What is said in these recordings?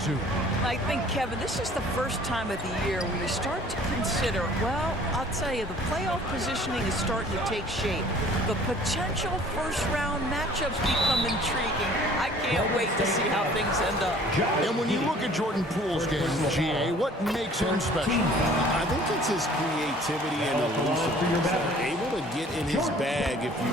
2. I think, Kevin, this is the first time of the year when you start to consider, well, I'll tell you, the playoff positioning is starting to take shape. The potential first-round matchups become intriguing. I can't wait to see how things end up. And when you look at Jordan Poole's game, GA, what makes him special? I think it's his creativity and elusiveness. Able to get in his bag, if you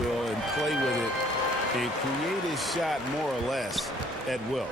will, and play with it and create his shot more or less at will.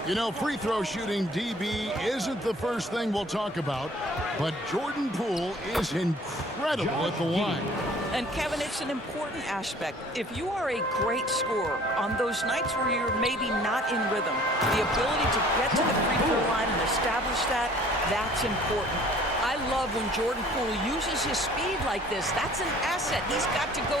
You know, free throw shooting DB isn't the first thing we'll talk about, but Jordan Poole is incredible at the line. And, Kevin, it's an important aspect. If you are a great scorer, on those nights where you're maybe not in rhythm, the ability to get to the free throw line and establish that, that's important. I love when Jordan Poole uses his speed like this. That's an asset. He's got to go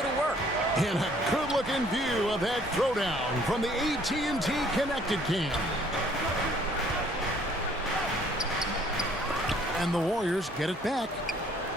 to work. And a good-looking view of that throwdown from the AT&T Connected Cam. And the Warriors get it back.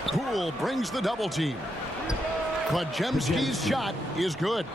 Poole brings the double team. Podziemski's shot is good.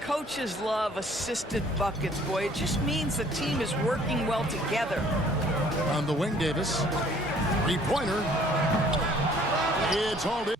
Coaches love assisted buckets, boy. It just means the team is working well together. On the wing, Davis. Three-pointer. It's hauled in.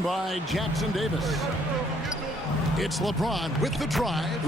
By Jackson Davis. It's LeBron with the drive.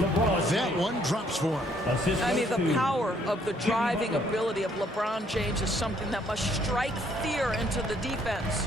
That one drops for him. I mean, the power of the driving ability of LeBron James is something that must strike fear into the defense.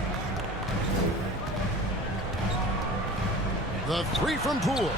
The three from Poole.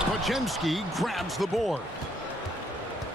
Podziemski grabs the board.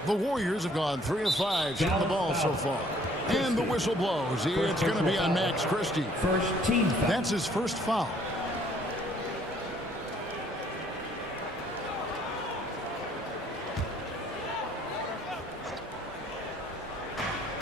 The Warriors have gone 3 of 5 shooting the ball so far. And the whistle blows. It's going to be on Max Christie. First team foul. That's his first foul.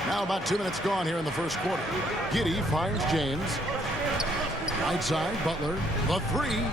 Now about 2 minutes gone here in the first quarter. Giddey fires James. Right side, Butler. The three.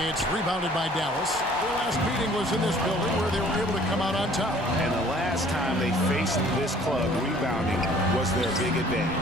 It's rebounded by Dallas. The last meeting was in this building where they were able to come out on top. And the last time they faced this club, rebounding was their big advantage.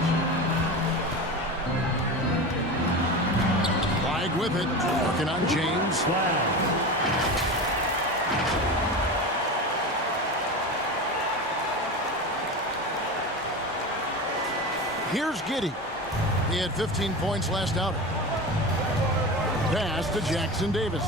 Flag with it. Working on James. Flag. Here's Giddey. He had 15 points last outing. Pass to Jackson Davis.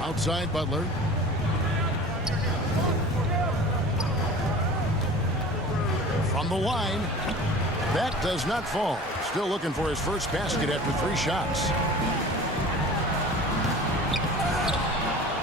Outside Butler. From the line. That does not fall. Still looking for his first basket after 3 shots.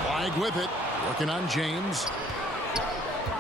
Flag with it. Working on James.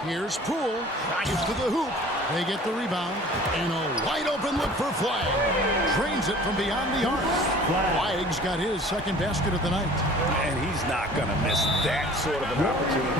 Here's Poole. Drives to the hoop. They get the rebound. And a wide open look for Flag. Drains it from beyond the arc. Flag's got his second basket of the night. And he's not going to miss that sort of an opportunity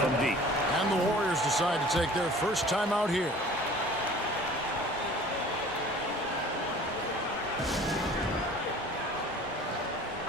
from deep. And the Warriors decide to take their first time out here.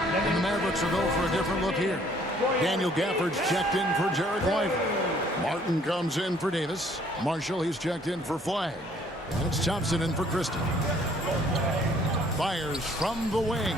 And the Mavericks will go for a different look here. Daniel Gafford's checked in for Jared Wyver. Martin comes in for Davis. Marshall, he's checked in for Flag. And it's Thompson in for Christie. Fires from the wing.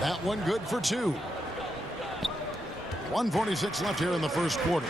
That one good for 2. 1:46 left here in the first quarter.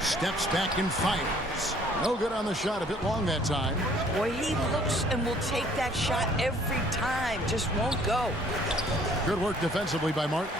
Steps back and fires. No good on the shot. A bit long that time. Boy, he looks and will take that shot every time. Just won't go. Good work defensively by Martin.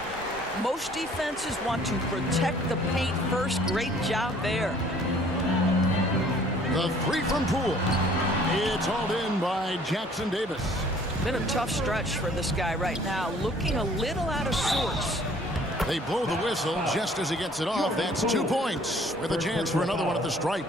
Most defenses want to protect the paint first. Great job there. The three from Poole. It's hauled in by Jackson Davis. Been a tough stretch for this guy right now. Looking a little out of sorts. They blow the whistle just as he gets it off. That's 2 points with a chance for another one at the stripe.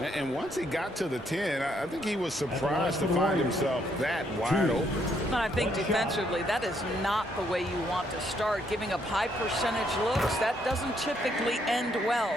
And once he got to the 10, I think he was surprised to find himself that wide open. And I think defensively, that is not the way you want to start. Giving up high percentage looks, that doesn't typically end well.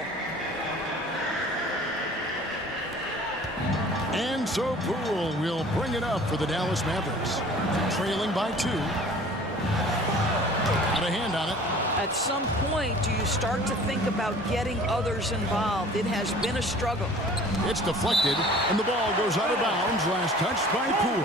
And so Poole will bring it up for the Dallas Mavericks. Trailing by 2. Got a hand on it. At some point, do you start to think about getting others involved? It has been a struggle. It's deflected, and the ball goes out of bounds. Last touch by Poole.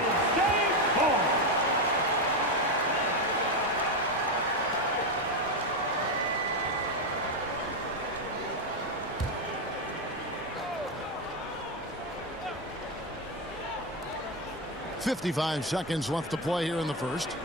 55 seconds left to play here in the first.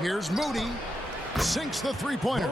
Here's Moody. Sinks the three-pointer.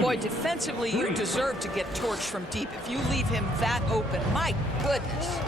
Boy, defensively, you deserve to get torched from deep if you leave him that open. My goodness.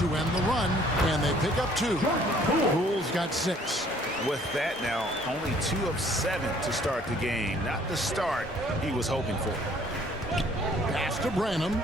To end the run, and they pick up 2. Poole's got 6. With that now, only 2 of 7 to start the game. Not the start he was hoping for. Pass to Branham.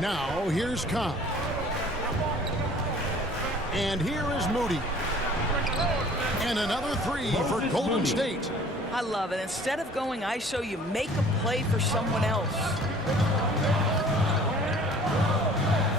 Now, here's Cobb. And here is Moody. And another 3 for Golden State. I love it. Instead of going ISO, you make a play for someone else.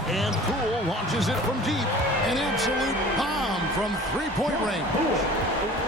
And Poole launches it from deep. An absolute bomb from three-point range.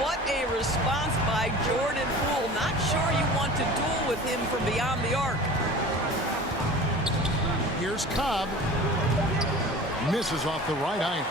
What a response by Jordan Poole. Not sure you want to duel with him from beyond the arc. Here's Cobb. Misses off the right iron.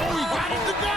Oh, he got it to go!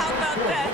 How about that?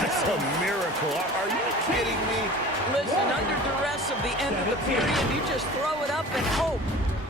That's a miracle. Are you kidding me? Listen, under duress of the end of the period, you just throw it up and hope.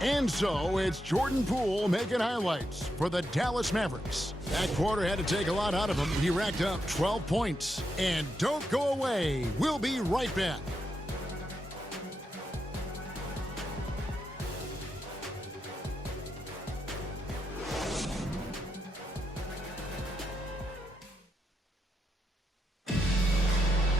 And so it's Jordan Poole making highlights for the Dallas Mavericks. That quarter had to take a lot out of him. He racked up 12 points. And don't go away. We'll be right back.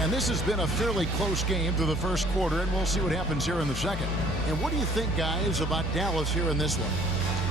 And this has been a fairly close game through the first quarter, and we'll see what happens here in the second. And what do you think, guys, about Dallas here in this one?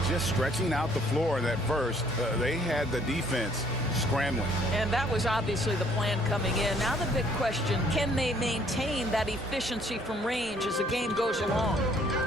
Just stretching out the floor in that first. They had the defense scrambling. And that was obviously the plan coming in. Now the big question, can they maintain that efficiency from range as the game goes along?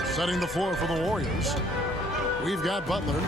Setting the floor for the Warriors. We've got Butler.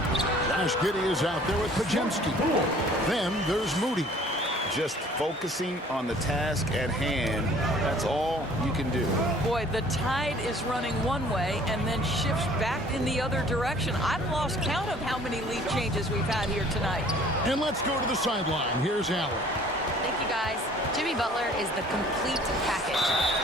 Josh Giddey is out there with Pajemski. Then there's Moody. Just focusing on the task at hand. That's all you can do. Boy, the tide is running one way and then shifts back in the other direction. I've lost count of how many lead changes we've had here tonight. And let's go to the sideline. Here's Allen. Thank you, guys. Jimmy Butler is the complete package.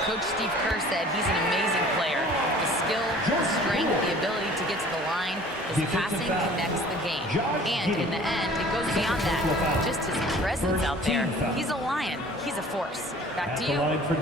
Coach Steve Kerr said he's an amazing player. The skill, the strength, the ability to get to the line, his passing connects the game. And in the end, it goes beyond that. Just his presence out there. He's a lion. He's a force. Back to you.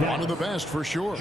One of the best for sure.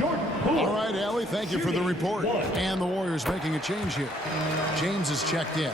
All right, Allie, thank you for the report. And the Warriors making a change here. James is checked in.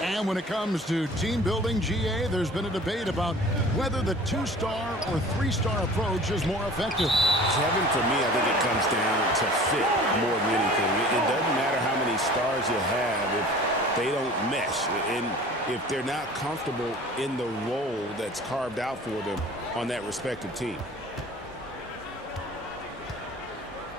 And when it comes to team building, GA, there's been a debate about whether the 2-star or 3-star approach is more effective. Kevin, for me, I think it comes down to fit more than anything. It doesn't matter how many stars you have if they don't mesh and if they're not comfortable in the role that's carved out for them on that respective team.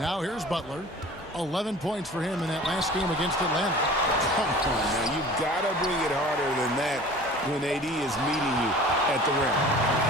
Now here's Butler. 11 points for him in that last game against Atlanta. Come on, now. You got to bring it harder than that when AD is meeting you at the rim.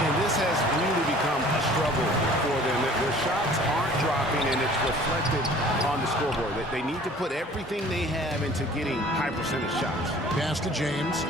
And this has really become a struggle for them. Their shots aren't dropping, and it's reflected on the scoreboard. They need to put everything they have into getting high percentage shots. Pass to James.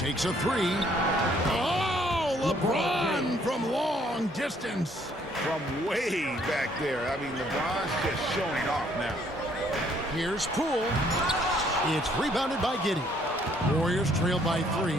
Takes a 3. Oh, LeBron from long distance. From way back there. I mean, LeBron's just showing off now. Here's Poole. It's rebounded by Giddey. Warriors trail by 3.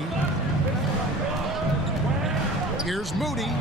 Here's Moody.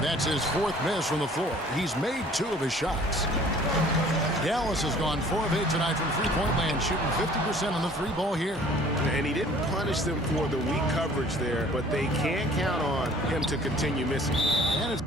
That's his fourth miss from the floor. He's made 2 of his shots. Dallas has gone 4 of 8 tonight from three-point land, shooting 50% on the 3-ball here. And he didn't punish them for the weak coverage there, but they can't count on him to continue missing. And it's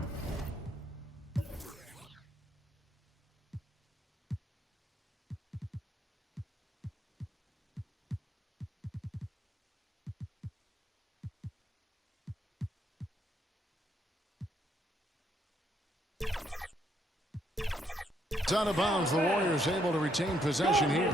out of bounds. The Warriors able to retain possession here.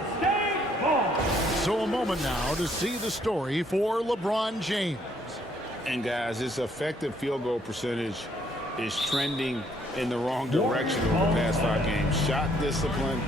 So a moment now to see the story for LeBron James. And guys, his effective field goal percentage is trending in the wrong direction over the past 5 games. Shot discipline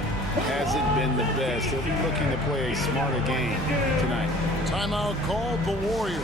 hasn't been the best. He'll be looking to play a smarter game tonight. Timeout called the Warriors.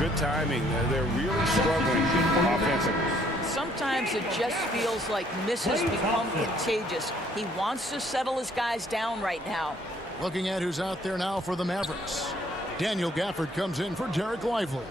Good timing. They're really struggling offensively. Sometimes it just feels like misses become contagious. He wants to settle his guys down right now. Looking at who's out there now for the Mavericks. Daniel Gafford comes in for Derek Lively.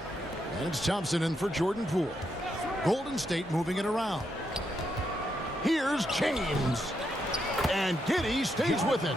And it's Thompson in for Jordan Poole. Golden State moving it around. Here's James. And Giddey stays with it.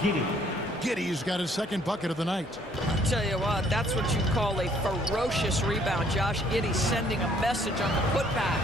Giddey's got his second bucket of the night. I'll tell you what, that's what you call a ferocious rebound. Josh Giddey sending a message on the putback.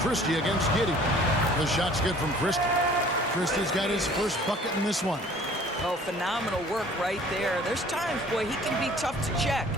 Christie against Giddey. The shot's good from Christie. Christie's got his first bucket in this one. Oh, phenomenal work right there. There's times, boy, he can be tough to check.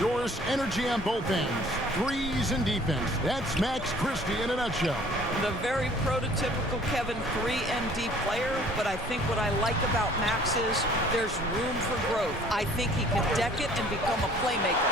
Doris energy on both ends. Threes and defense. That's Max Christie in a nutshell. The very prototypical Kevin 3-and-D player, but I think what I like about Max is there's room for growth. I think he can deck it and become a playmaker.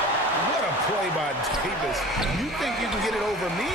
What a play by Davis. You think you can get it over me?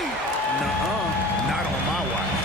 Nuh-uh. Not on my watch.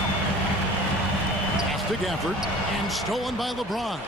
Pass to Gafford and stolen by LeBron.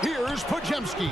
Here's Podziemski.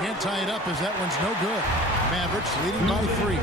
Can't tie it up as that one's no good. Mavericks leading by 3.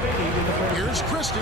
Here's Christie.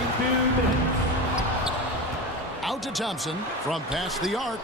Out to Thompson from past the arc.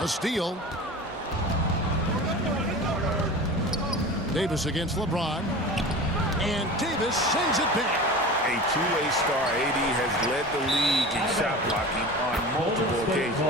A steal. Davis against LeBron. And Davis sends it back. A two-way star. AD has led the league in shot blocking on multiple occasions.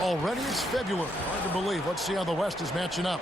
Already it's February. Hard to believe. Let's see how the West is matching up.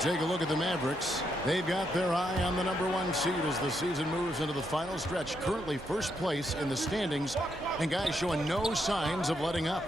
Take a look at the Mavericks. They've got their eye on the #1 seed as the season moves into the final stretch. Currently first place in the standings, and guys showing no signs of letting up.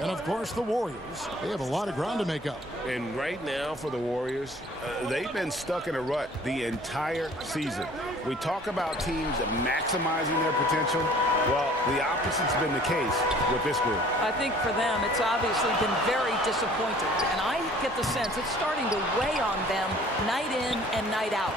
And of course the Warriors. They have a lot of ground to make up. And right now for the Warriors, they've been stuck in a rut the entire season. We talk about teams maximizing their potential. Well, the opposite's been the case with this group. I think for them, it's obviously been very disappointing. And I get the sense it's starting to weigh on them night in and night out.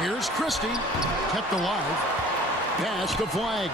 Here's Christie. Kept alive. Pass the flag.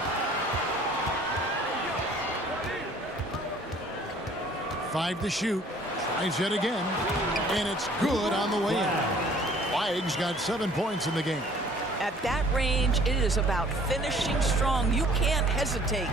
5 to shoot. Tries yet again. And it's good on the way in. Flag's got 7 points in the game. At that range, it is about finishing strong. You can't hesitate.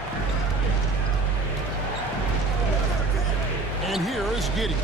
And here is Giddey.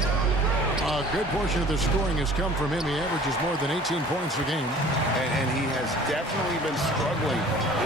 A good portion of the scoring has come from him. He averages more than 18 points a game. And he has definitely been struggling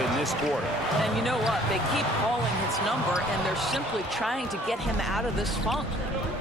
in this quarter. And you know what? They keep calling his number, and they're simply trying to get him out of this funk.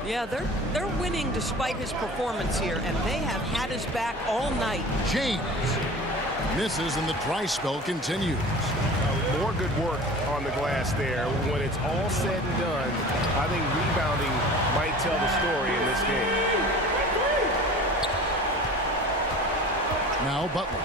Yeah, they're winning despite his performance here, and they have had his back all night. James misses, and the dry spell continues. More good work on the glass there. When it's all said and done, I think rebounding might tell the story in this game. Now Butler.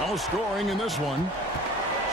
No scoring in this one.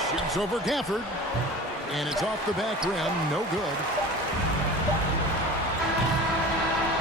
Shoots over Gafford. And it's off the back rim. No good.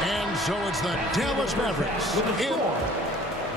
And so it's the Dallas Mavericks.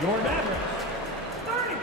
Your Mavericks. 30.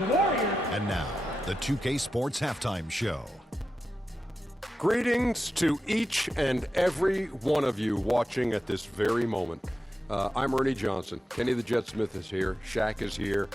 The Warriors. And now, the 2K Sports Halftime Show. Greetings to each and every one of you watching at this very moment. I'm Ernie Johnson. Kenny the Jet Smith is here. Shaq is here.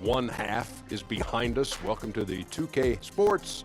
One half is behind us. Welcome to the 2K Sports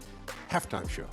Halftime Show.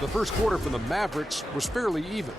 The first quarter for the Mavericks was fairly even.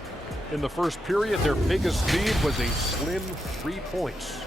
In the first period, their biggest lead was a slim 3 points.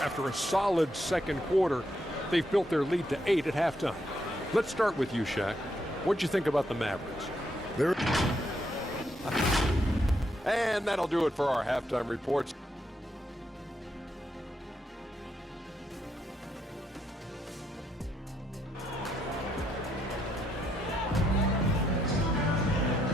After a solid second quarter, they've built their lead to 8 at halftime. Let's start with you, Shaq. What'd you think about the Mavericks? And that'll do it for our halftime reports.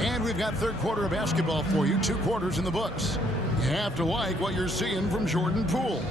And we've got third quarter of basketball for you. 2 quarters in the books. You have to like what you're seeing from Jordan Poole.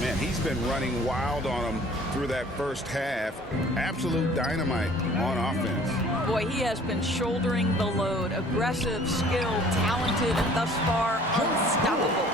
Man, he's been running wild on them through that first half. Absolute dynamite on offense. Boy, he has been shouldering the load. Aggressive, skilled, talented, and thus far unstoppable.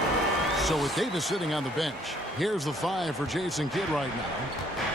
So with Davis sitting on the bench, here's the 5 for Jason Kidd right now.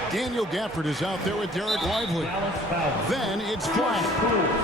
Daniel Gafford is out there with Derek Lively. Then it's Flack.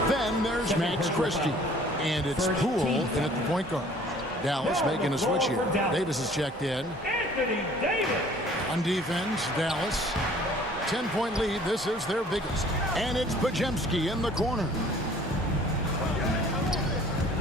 Then there's Max Christie. And it's Poole in at the point guard. Dallas making a switch here. Davis is checked in. On defense, Dallas. 10-point lead. This is their biggest. And it's Podziemski in the corner.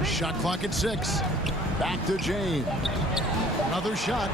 Shot clock at 6. Back to James. Another shot.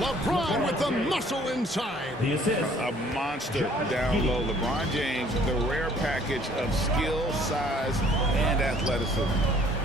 LeBron with the muscle inside. The assist. A monster down low. LeBron James, the rare package of skill, size, and athleticism.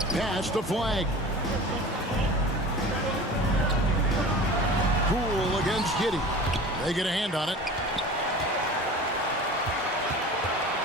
Pass to Flag. Poole against Giddey. They get a hand on it.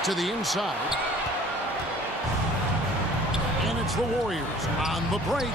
To the inside. And it's the Warriors on the break.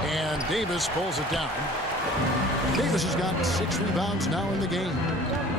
And Davis pulls it down. Davis has got 6 rebounds now in the game.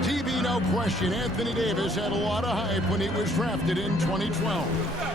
TB, no question, Anthony Davis had a lot of hype when he was drafted in 2012.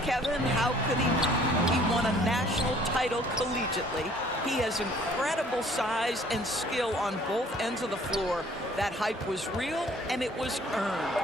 Kevin, how could he not? He won a national title collegiately. He has incredible size and skill on both ends of the floor. That hype was real, and it was earned.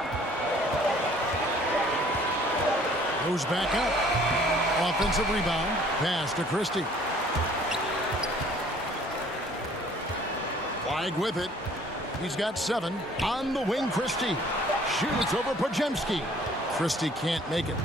Goes back up. Offensive rebound. Pass to Christie. Flag with it. He's got 7. On the wing, Christie. Shoots over Podziemski. Christie can't make it.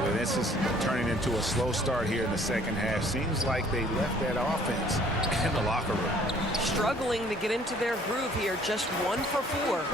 Well, this is turning into a slow start here in the second half. Seems like they left that offense in the locker room. Struggling to get into their groove here. Just 1 for 4.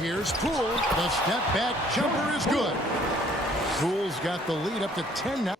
Here's Poole. The step back jumper is good. Poole's got the lead up to 10 now.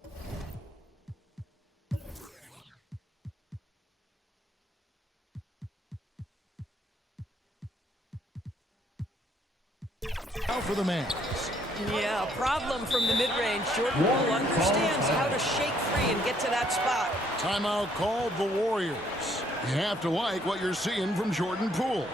Out for the Mavs. Yeah, a problem from the mid-range. Jordan Poole understands how to shake free and get to that spot. Timeout called the Warriors. You have to like what you're seeing from Jordan Poole.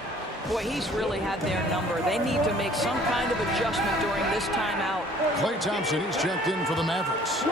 Boy, he's really had their number. They need to make some kind of adjustment during this timeout. Klay Thompson, he's checked in for the Mavericks.